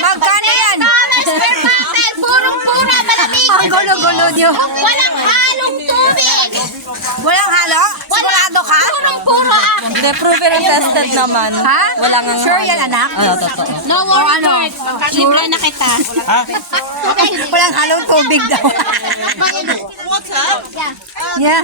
Magkano yan? Purong-pura, malamig. Ang gulo-gulo niyo. Walang halong tubig. Walang halo? Sigurado ka? Purong-puro ah. Hindi, proven and tested naman. Ha? Wala nga. Sure yan, anak? Oo, totoo. No worry, Kurt. Libre na kita. Walang halong tubig daw. Yeah.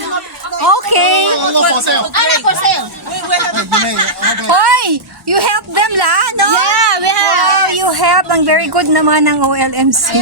Okay. Ano for sale? Hoy! You help them la, no? Yeah, we have. Wow, you help. Ang very good naman ng OLMC.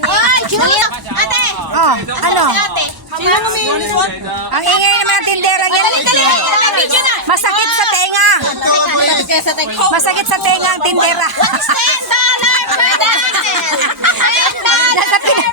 Oy, Julia. Ate. Oh, ano? Ate. Sino umiinis mo? Ang ingay ng mga tindera yan. Video na. Masakit sa tenga. Masakit sa tenga ang tindera. $10 per dozen.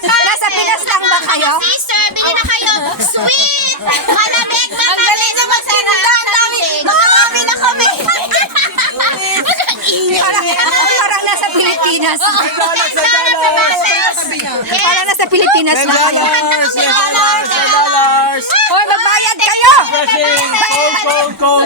Nasa Pinas lang ba kayo? Sister, bili na kayo. Sweet. Malamig, malamig. Ang galing na magtinda. Makakami na kami. Parang nasa Pilipinas. Parang nasa Pilipinas na kayo. $10. Hoy, magbayad kayo! Refreshing. Cold, cold, cold.